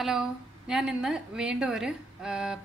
Hello, ഞാൻ ഇന്ന് വീണ്ടും ഒരു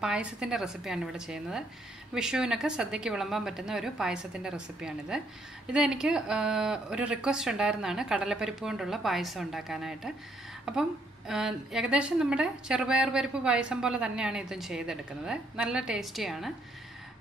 പായസത്തിൻ്റെ റെസിപ്പിയാണ് ഇവിടെ ചെയ്യുന്നത്. വിഷുവിനൊക്കെ സദ്യയ്ക്ക് വിളമ്പാൻ പറ്റുന്ന ഒരു പായസത്തിൻ്റെ റെസിപ്പിയാണിത്. ഇതെനിക്ക് ഒരു റിക്വസ്റ്റ് ഉണ്ടായിരുന്നതാണ് കടലപ്പരിപ്പ് കൊണ്ടുള്ള പായസം ഉണ്ടാക്കാനായിട്ട്. അപ്പം ഏകദേശം നമ്മുടെ ചെറുപയർ പരിപ്പ് പായസം പോലെ തന്നെയാണ് ഇതും ചെയ്തെടുക്കുന്നത്. നല്ല ടേസ്റ്റിയാണ്.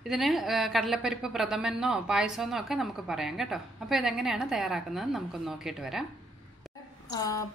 ഇതിന് കടലപ്പരിപ്പ് പ്രഥമെന്നോ പായസമെന്നോ ഒക്കെ നമുക്ക് പറയാം കേട്ടോ. അപ്പോൾ ഇതെങ്ങനെയാണ് തയ്യാറാക്കുന്നതെന്ന് നമുക്കൊന്ന് നോക്കിയിട്ട് വരാം.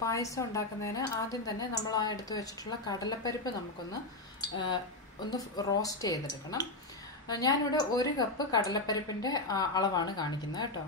പായസം ഉണ്ടാക്കുന്നതിന് ആദ്യം തന്നെ നമ്മൾ എടുത്തു വെച്ചിട്ടുള്ള കടലപ്പരിപ്പ് നമുക്കൊന്ന് റോസ്റ്റ് ചെയ്തെടുക്കണം. ഞാനിവിടെ 1 കപ്പ് കടലപ്പരിപ്പിൻ്റെ അളവാണ് കാണിക്കുന്നത് കേട്ടോ.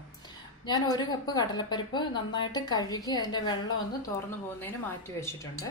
ഞാൻ 1 കപ്പ് കടലപ്പരിപ്പ് നന്നായിട്ട് കഴുകി അതിൻ്റെ വെള്ളം ഒന്ന് തുറന്നു പോകുന്നതിന് മാറ്റി വെച്ചിട്ടുണ്ട്.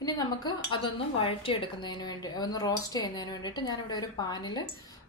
ഇനി നമുക്ക് അതൊന്ന് വഴറ്റിയെടുക്കുന്നതിന് വേണ്ടി ഒന്ന് റോസ്റ്റ് ചെയ്യുന്നതിന് വേണ്ടിയിട്ട് ഞാനിവിടെ ഒരു പാനിൽ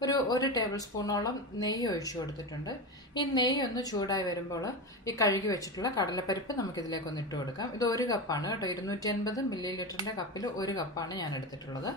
ഒരു ടേബിൾ സ്പൂണോളം നെയ്യ് ഒഴിച്ചു കൊടുത്തിട്ടുണ്ട്. ഈ നെയ്യ് ഒന്ന് ചൂടായി വരുമ്പോൾ ഈ കഴുകി വെച്ചിട്ടുള്ള കടലപ്പരിപ്പ് നമുക്കിതിലേക്കൊന്ന് ഇട്ട് കൊടുക്കാം. ഇത് 1 കപ്പാണ് കേട്ടോ. 250 മില്ലി കപ്പിൽ 1 കപ്പാണ് ഞാൻ എടുത്തിട്ടുള്ളത്.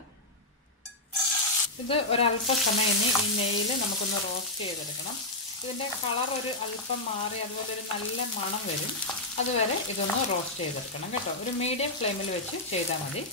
ഇത് ഒരല്പ സമയം ഇനി ഈ നെയ്യിൽ നമുക്കൊന്ന് റോസ്റ്റ് ചെയ്തെടുക്കണം. ഇതിൻ്റെ കളർ ഒരു അല്പം മാറി അതുപോലെ ഒരു നല്ല മണം വരും. അതുവരെ ഇതൊന്ന് റോസ്റ്റ് ചെയ്തെടുക്കണം കേട്ടോ. ഒരു മീഡിയം ഫ്ലെയിമിൽ വെച്ച് ചെയ്താൽ മതി.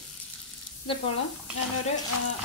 ഇതിപ്പോൾ ഞാനൊരു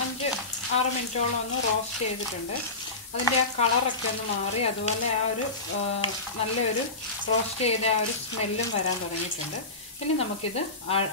5-6 മിനിറ്റോളം ഒന്ന് റോസ്റ്റ് ചെയ്തിട്ടുണ്ട്. അതിൻ്റെ ആ കളറൊക്കെ ഒന്ന് മാറി അതുപോലെ ആ ഒരു നല്ലൊരു റോസ്റ്റ് ചെയ്ത ആ ഒരു സ്മെല്ലും വരാൻ തുടങ്ങിയിട്ടുണ്ട്. ഇനി നമുക്കിത്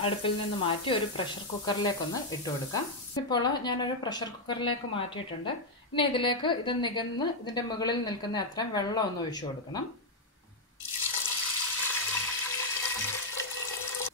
അടുപ്പിൽ നിന്ന് മാറ്റി ഒരു പ്രഷർ കുക്കറിലേക്കൊന്ന് ഇട്ട് കൊടുക്കാം. ഇപ്പോൾ ഞാനൊരു പ്രഷർ കുക്കറിലേക്ക് മാറ്റിയിട്ടുണ്ട്. ഇനി ഇതിലേക്ക് ഇത് നികന്ന് ഇതിൻ്റെ മുകളിൽ നിൽക്കുന്ന അത്രയും വെള്ളം ഒന്ന് ഒഴിച്ചു കൊടുക്കണം.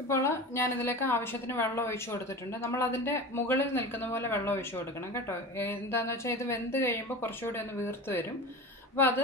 ഇപ്പോൾ ഞാനിതിലേക്ക് ആവശ്യത്തിന് വെള്ളം ഒഴിച്ചു കൊടുത്തിട്ടുണ്ട്. നമ്മൾ അതിൻ്റെ മുകളിൽ നിൽക്കുന്ന പോലെ വെള്ളം ഒഴിച്ചു കൊടുക്കണം കേട്ടോ. എന്താണെന്ന് വെച്ചാൽ ഇത് വെന്ത് കഴിയുമ്പോൾ കുറച്ചുകൂടി ഒന്ന് വീർത്ത് വരും. അപ്പോൾ അത്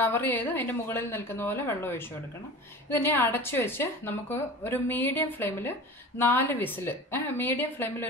കവർ ചെയ്ത് അതിൻ്റെ മുകളിൽ നിൽക്കുന്ന പോലെ വെള്ളം ഒഴിച്ചു കൊടുക്കണം. ഇതിനെ അടച്ചു വെച്ച് നമുക്ക് ഒരു മീഡിയം ഫ്ലെയിമിൽ 4 വിസിൽ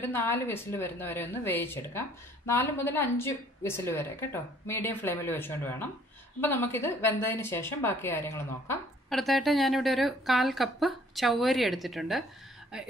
ഒരു 4 വിസിൽ വരുന്നവരെ ഒന്ന് വേവിച്ചെടുക്കാം. 4 മുതൽ 5 വിസിൽ വരെ കേട്ടോ. മീഡിയം ഫ്ലെയിമിൽ വെച്ചുകൊണ്ട് വേണം. അപ്പോൾ നമുക്കിത് വെന്തതിന് ശേഷം ബാക്കി കാര്യങ്ങൾ നോക്കാം. അടുത്തായിട്ട് ഞാനിവിടെ ഒരു 1/4 കപ്പ് ചവ്വരി എടുത്തിട്ടുണ്ട്.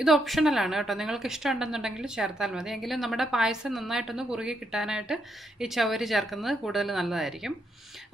ഇത് ഓപ്ഷണലാണ് കേട്ടോ. നിങ്ങൾക്ക് ഇഷ്ടമുണ്ടെന്നുണ്ടെങ്കിൽ ചേർത്താൽ മതി. എങ്കിലും നമ്മുടെ പായസം നന്നായിട്ടൊന്ന് കുറുകി കിട്ടാനായിട്ട് ഈ ചവ്വരി ചേർക്കുന്നത് കൂടുതൽ നല്ലതായിരിക്കും.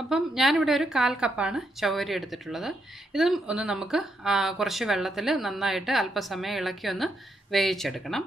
അപ്പം ഞാനിവിടെ ഒരു 1/4 കപ്പാണ് ചവ്വരി എടുത്തിട്ടുള്ളത്. ഇതും ഒന്ന് നമുക്ക് കുറച്ച് വെള്ളത്തിൽ നന്നായിട്ട് അല്പസമയം ഇളക്കി ഒന്ന് വേവിച്ചെടുക്കണം.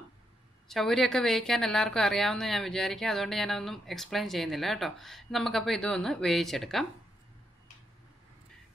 ചവ്വരിയൊക്കെ വേവിക്കാൻ എല്ലാവർക്കും അറിയാമെന്ന് ഞാൻ വിചാരിക്കാം. അതുകൊണ്ട് ഞാനൊന്നും എക്സ്പ്ലെയിൻ ചെയ്യുന്നില്ല കേട്ടോ. നമുക്കപ്പോൾ ഇതൊന്ന് വേവിച്ചെടുക്കാം.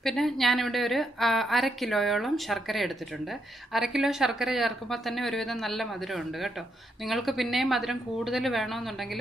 പിന്നെ ഞാനിവിടെ ഒരു 1/2 കിലോയോളം ശർക്കര എടുത്തിട്ടുണ്ട്. 1/2 കിലോ ശർക്കര ചേർക്കുമ്പോൾ തന്നെ ഒരുവിധം നല്ല മധുരമുണ്ട് കേട്ടോ. നിങ്ങൾക്ക് പിന്നെയും മധുരം കൂടുതൽ വേണമെന്നുണ്ടെങ്കിൽ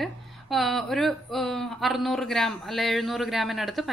ഒരു 600 ഗ്രാം അല്ല 700 ഗ്രാമിനടുത്ത്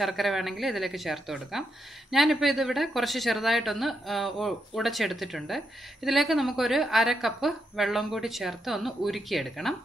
ശർക്കര വേണമെങ്കിൽ ഇതിലേക്ക് ചേർത്ത് കൊടുക്കാം. ഞാനിപ്പോൾ ഇതിവിടെ കുറച്ച് ചെറുതായിട്ടൊന്ന് ഉടച്ചെടുത്തിട്ടുണ്ട്. ഇതിലേക്ക് നമുക്കൊരു 1/2 കപ്പ് വെള്ളം കൂടി ചേർത്ത് ഒന്ന് ഉരുക്കിയെടുക്കണം.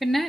പിന്നെ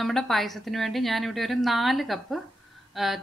നമ്മുടെ പായസത്തിന് വേണ്ടി ഞാനിവിടെ ഒരു 4 കപ്പ്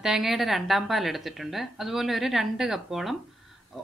തേങ്ങയുടെ 2ാം പാൽ എടുത്തിട്ടുണ്ട്. അതുപോലെ ഒരു 2 കപ്പോളം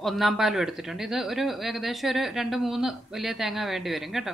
1ാം പാലും എടുത്തിട്ടുണ്ട്. ഇത് ഏകദേശം ഒരു 2-3 വലിയ തേങ്ങ വേണ്ടി വരും കേട്ടോ.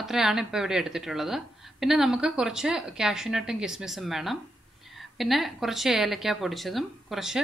അത്രയാണ് ഇപ്പോൾ ഇവിടെ എടുത്തിട്ടുള്ളത്. പിന്നെ നമുക്ക് കുറച്ച് കാഷ്യൂനട്ടും കിസ്മിസും വേണം. പിന്നെ കുറച്ച് ഏലക്ക പൊടിച്ചതും കുറച്ച്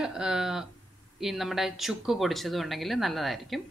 ഈ നമ്മുടെ ചുക്ക് പൊടിച്ചതും ഉണ്ടെങ്കിൽ നല്ലതായിരിക്കും.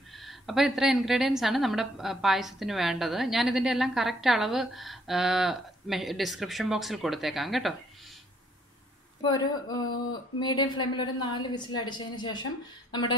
അപ്പോൾ ഇത്ര ഇൻഗ്രീഡിയൻസ് ആണ് നമ്മുടെ പായസത്തിന് വേണ്ടത്. ഞാനിതിൻ്റെ എല്ലാം കറക്റ്റ് അളവ് ഡിസ്ക്രിപ്ഷൻ ബോക്സിൽ കൊടുത്തേക്കാം കേട്ടോ. ഇപ്പോൾ ഒരു മീഡിയം ഫ്ലെയിമിൽ ഒരു 4 വിസിൽ അടിച്ചതിന് ശേഷം നമ്മുടെ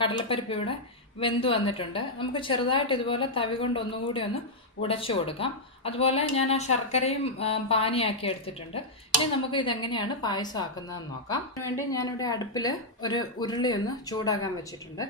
കടലപ്പരിപ്പ് ഇവിടെ വെന്ത് വന്നിട്ടുണ്ട്. നമുക്ക് ചെറുതായിട്ട് ഇതുപോലെ തവി കൊണ്ട് ഒന്നുകൂടി ഒന്ന് ഉടച്ചു കൊടുക്കാം. അതുപോലെ ഞാൻ ആ ശർക്കരയും പാനിയാക്കി എടുത്തിട്ടുണ്ട്. ഇനി നമുക്ക് ഇതെങ്ങനെയാണ് പായസം ആക്കുന്നതെന്ന് നോക്കാം. അതിനുവേണ്ടി ഞാനിവിടെ അടുപ്പിൽ ഒരു ഉരുളി ഒന്ന് ചൂടാകാൻ വെച്ചിട്ടുണ്ട്.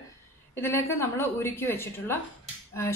ഇതിലേക്ക് നമ്മൾ ഉരുക്കി വെച്ചിട്ടുള്ള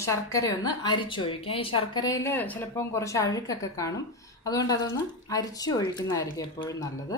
ശർക്കരയൊന്ന് അരിച്ചൊഴിക്കാം. ഈ ശർക്കരയിൽ ചിലപ്പം കുറച്ച് അഴുക്കൊക്കെ കാണും. അതുകൊണ്ട് അതൊന്ന് അരിച്ച് ഒഴിക്കുന്നതായിരിക്കും എപ്പോഴും നല്ലത്.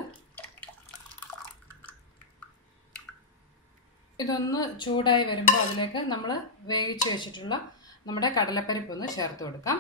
ഇതൊന്ന് ചൂടായി വരുമ്പോൾ അതിലേക്ക് നമ്മൾ വേവിച്ച് വെച്ചിട്ടുള്ള നമ്മുടെ കടലപ്പരിപ്പ് ഒന്ന് ചേർത്ത് കൊടുക്കാം.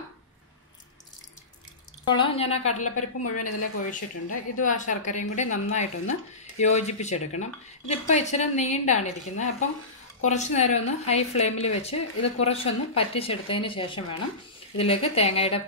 ഇപ്പോൾ ഞാൻ ആ കടലപ്പരിപ്പ് മുഴുവൻ ഇതിലേക്ക് ഒഴിച്ചിട്ടുണ്ട്. ഇതും ആ ശർക്കരയും കൂടി നന്നായിട്ടൊന്ന് യോജിപ്പിച്ചെടുക്കണം. ഇതിപ്പോൾ ഇച്ചിരി നീണ്ടാണ് ഇരിക്കുന്നത്. അപ്പം കുറച്ച് നേരം ഒന്ന് ഹൈ ഫ്ലെയിമിൽ വെച്ച് ഇത് കുറച്ചൊന്ന് പറ്റിച്ചെടുത്തതിന് ശേഷം വേണം ഇതിലേക്ക് തേങ്ങയുടെ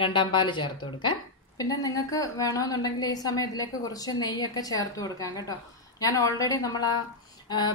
2ാം പാൽ ചേർത്ത് കൊടുക്കാൻ. പിന്നെ നിങ്ങൾക്ക് വേണമെന്നുണ്ടെങ്കിൽ ഈ സമയം ഇതിലേക്ക് കുറച്ച് നെയ്യൊക്കെ ചേർത്ത് കൊടുക്കാം കേട്ടോ. ഞാൻ ഓൾറെഡി നമ്മൾ ആ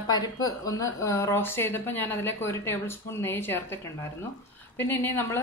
പരിപ്പ് ഒന്ന് റോസ്റ്റ് ചെയ്തപ്പോൾ ഞാൻ അതിലേക്ക് 1 ടേബിൾ സ്പൂൺ നെയ്യ് ചേർത്തിട്ടുണ്ടായിരുന്നു. പിന്നെ ഇനി നമ്മൾ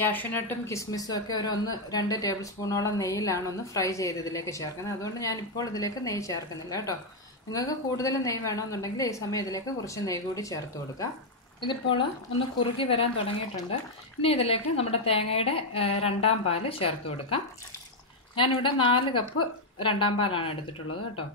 കാഷ്യൂനട്ടും കിസ്മിസും ഒക്കെ ഒരു 1-2 ടേബിൾ സ്പൂണോളം നെയ്യിലാണ് ഒന്ന് ഫ്രൈ ചെയ്ത് ഇതിലേക്ക് ചേർക്കുന്നത്. അതുകൊണ്ട് ഞാനിപ്പോൾ ഇതിലേക്ക് നെയ്യ് ചേർക്കുന്നില്ല കേട്ടോ. നിങ്ങൾക്ക് കൂടുതൽ നെയ്യ് വേണമെന്നുണ്ടെങ്കിൽ ഈ സമയം ഇതിലേക്ക് കുറച്ച് നെയ്യ് കൂടി ചേർത്ത് കൊടുക്കുക. ഇതിപ്പോൾ ഒന്ന് കുറുകി വരാൻ തുടങ്ങിയിട്ടുണ്ട്. ഇനി ഇതിലേക്ക് നമ്മുടെ തേങ്ങയുടെ രണ്ടാം പാല് ചേർത്ത് കൊടുക്കാം. ഞാനിവിടെ 4 കപ്പ് രണ്ടാം പാലാണ് എടുത്തിട്ടുള്ളത് കേട്ടോ.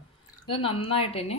ഇത് നന്നായിട്ട് ഇനി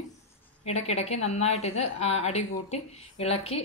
ഇടയ്ക്കിടയ്ക്ക് നന്നായിട്ട് ഇത് അടി കൂട്ടി ഇളക്കി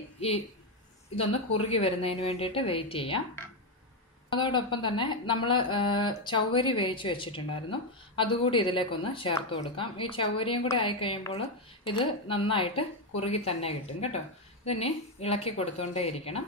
ഇതൊന്ന് കുറുകി വരുന്നതിന് വേണ്ടിയിട്ട് വെയിറ്റ് ചെയ്യാം. അതോടൊപ്പം തന്നെ നമ്മൾ ചവ്വരി വേവിച്ച് വെച്ചിട്ടുണ്ടായിരുന്നു, അതുകൂടി ഇതിലേക്കൊന്ന് ചേർത്ത് കൊടുക്കാം. ഈ ചവ്വരിയും കൂടി ആയിക്കഴിയുമ്പോൾ ഇത് നന്നായിട്ട് കുറുകി തന്നെ കിട്ടും കേട്ടോ. ഇതിനെ ഇളക്കി കൊടുത്തുകൊണ്ടേ ഇരിക്കണം.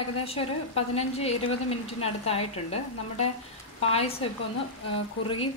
ഏകദേശം ഒരു 15-20 മിനിറ്റിനടുത്തായിട്ടുണ്ട്. നമ്മുടെ പായസം ഇപ്പോൾ ഒന്ന് കുറുകി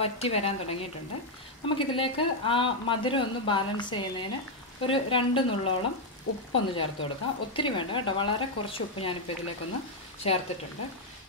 വറ്റി വരാൻ തുടങ്ങിയിട്ടുണ്ട്. നമുക്കിതിലേക്ക് ആ മധുരം ഒന്ന് ബാലൻസ് ചെയ്യുന്നതിന് ഒരു 2 നുള്ളോളം ഉപ്പൊന്ന് ചേർത്ത് കൊടുക്കാം. ഒത്തിരി വേണ്ട കേട്ടോ, വളരെ കുറച്ച് ഉപ്പ് ഞാനിപ്പോൾ ഇതിലേക്കൊന്ന് ചേർത്തിട്ടുണ്ട്.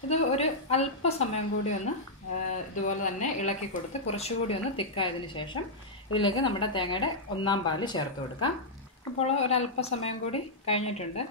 ഇത് ഒരു അല്പസമയം കൂടി ഒന്ന് ഇതുപോലെ തന്നെ ഇളക്കി കൊടുത്ത് കുറച്ചുകൂടി ഒന്ന് തിക്കായതിന് ശേഷം ഇതിലേക്ക് നമ്മുടെ തേങ്ങയുടെ ഒന്നാം പാല് ചേർത്ത് കൊടുക്കാം. അപ്പോൾ ഒരല്പസമയം കൂടി കഴിഞ്ഞിട്ടുണ്ട്.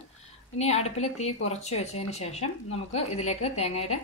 ഇനി അടുപ്പിൽ തീ കുറച്ച് വെച്ചതിന് ശേഷം നമുക്ക് ഇതിലേക്ക് തേങ്ങയുടെ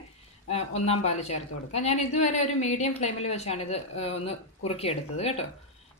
ഒന്നാം പാല് ചേർത്ത് കൊടുക്കാം. ഞാൻ ഇതുവരെ ഒരു മീഡിയം ഫ്ലെയിമിൽ വെച്ചാണ് ഇത് ഒന്ന് കുറുക്കിയെടുത്തത് കേട്ടോ.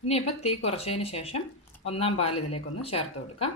ഇനിയിപ്പോൾ തീ കുറച്ചതിന് ശേഷം ഒന്നാം പാൽ ഇതിലേക്കൊന്ന് ചേർത്ത് കൊടുക്കാം.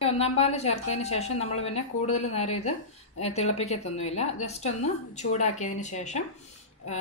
ഒന്നാം പാൽ ചേർത്തതിന് ശേഷം നമ്മൾ പിന്നെ കൂടുതൽ നേരം ഇത് തിളപ്പിക്കത്തൊന്നുമില്ല. ജസ്റ്റ് ഒന്ന് ചൂടാക്കിയതിന് ശേഷം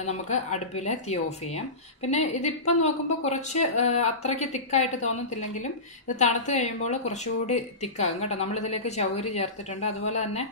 നമുക്ക് അടുപ്പിലെ തീ ഓഫ് ചെയ്യാം. പിന്നെ ഇതിപ്പം നോക്കുമ്പോൾ കുറച്ച് അത്രയ്ക്ക് തിക്കായിട്ട് തോന്നത്തില്ലെങ്കിലും ഇത് തണുത്ത് കഴിയുമ്പോൾ കുറച്ചുകൂടി തിക്കാകും കേട്ടോ. നമ്മളിതിലേക്ക് ചവ്വരി ചേർത്തിട്ടുണ്ട്. അതുപോലെ തന്നെ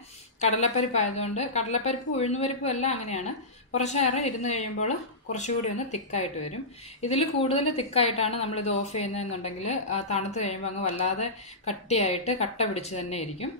കടലപ്പരിപ്പ് ആയതുകൊണ്ട്, കടലപ്പരിപ്പ് ഉഴുന്നുപരിപ്പും എല്ലാം അങ്ങനെയാണ്, കുറച്ച് നേരം ഇരുന്ന് കഴിയുമ്പോൾ കുറച്ചുകൂടി ഒന്ന് തിക്കായിട്ട് വരും. ഇതിൽ കൂടുതൽ തിക്കായിട്ടാണ് നമ്മളിത് ഓഫ് ചെയ്യുന്നതെന്നുണ്ടെങ്കിൽ തണുത്ത് കഴിയുമ്പോൾ അങ്ങ് വല്ലാതെ കട്ടിയായിട്ട് കട്ട പിടിച്ച് തന്നെ ഇരിക്കും.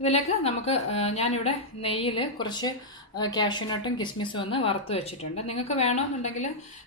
ഇതിലേക്ക് നമുക്ക് ഞാനിവിടെ നെയ്യിൽ കുറച്ച് കാഷ്യൂനട്ടും കിസ്മിസും ഒന്ന് വറുത്ത് വെച്ചിട്ടുണ്ട്. നിങ്ങൾക്ക് വേണമെന്നുണ്ടെങ്കിൽ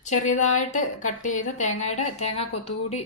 ചെറിയതായിട്ട് കട്ട് ചെയ്ത് തേങ്ങാ കൊത്തുകൂടി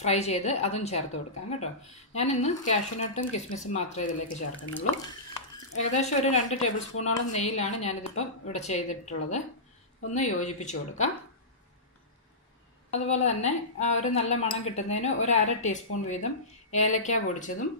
ഫ്രൈ ചെയ്ത് അതും ചേർത്ത് കൊടുക്കാം കേട്ടോ. ഞാനിന്ന് കാഷ്യൂനട്ടും കിസ്മിസും മാത്രമേ ഇതിലേക്ക് ചേർക്കുന്നുള്ളൂ. ഏകദേശം ഒരു 2 ടേബിൾ സ്പൂണോളം നെയ്യിലാണ് ഞാനിതിപ്പം ഇവിടെ ചെയ്തിട്ടുള്ളത്. ഒന്ന് യോജിപ്പിച്ച് കൊടുക്കാം. അതുപോലെ തന്നെ ഒരു നല്ല മണം കിട്ടുന്നതിന് ഒരു 1/2 ടീസ്പൂൺ വീതം ഏലക്ക പൊടിച്ചതും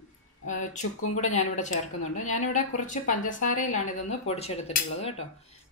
ചുക്കും കൂടെ ഞാനിവിടെ ചേർക്കുന്നുണ്ട്. ഞാനിവിടെ കുറച്ച് പഞ്ചസാരയിലാണ് ഇതൊന്ന് പൊടിച്ചെടുത്തിട്ടുള്ളത് കേട്ടോ.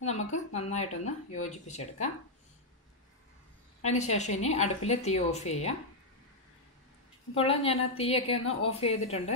നമുക്ക് നന്നായിട്ടൊന്ന് യോജിപ്പിച്ചെടുക്കാം. അതിനുശേഷം ഇനി അടുപ്പിലെ തീ ഓഫ് ചെയ്യാം. ഇപ്പോൾ ഞാൻ ആ തീയൊക്കെ ഒന്ന് ഓഫ് ചെയ്തിട്ടുണ്ട്.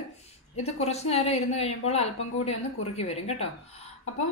ഇത് കുറച്ച് നേരം ഇരുന്ന് കഴിയുമ്പോൾ അല്പം കൂടി ഒന്ന് കുറുകി വരും കേട്ടോ. അപ്പം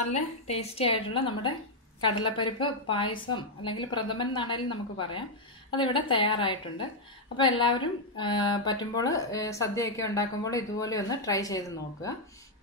നല്ല ടേസ്റ്റി ആയിട്ടുള്ള നമ്മുടെ കടലപ്പരിപ്പ് പായസം അല്ലെങ്കിൽ പ്രഥമൻ എന്നാണെങ്കിലും നമുക്ക് പറയാം, അതിവിടെ തയ്യാറായിട്ടുണ്ട്. അപ്പോൾ എല്ലാവരും പറ്റുമ്പോൾ സദ്യയൊക്കെ ഉണ്ടാക്കുമ്പോൾ ഇതുപോലെ ഒന്ന് ട്രൈ ചെയ്ത് നോക്കുക.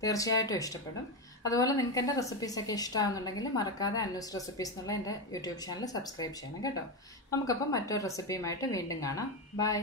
തീർച്ചയായിട്ടും ഇഷ്ടപ്പെടും. അതുപോലെ നിങ്ങൾക്ക് എൻ്റെ റെസിപ്പീസൊക്കെ ഇഷ്ടമാകുന്നുണ്ടെങ്കിൽ മറക്കാതെ അന്നൂസ് റെസിപ്പീസ് എന്നുള്ള എൻ്റെ യൂട്യൂബ് ചാനൽ സബ്സ്ക്രൈബ് ചെയ്യണം കേട്ടോ. നമുക്കപ്പം മറ്റൊരു റെസിപ്പിയുമായിട്ട് വീണ്ടും കാണാം. ബൈ.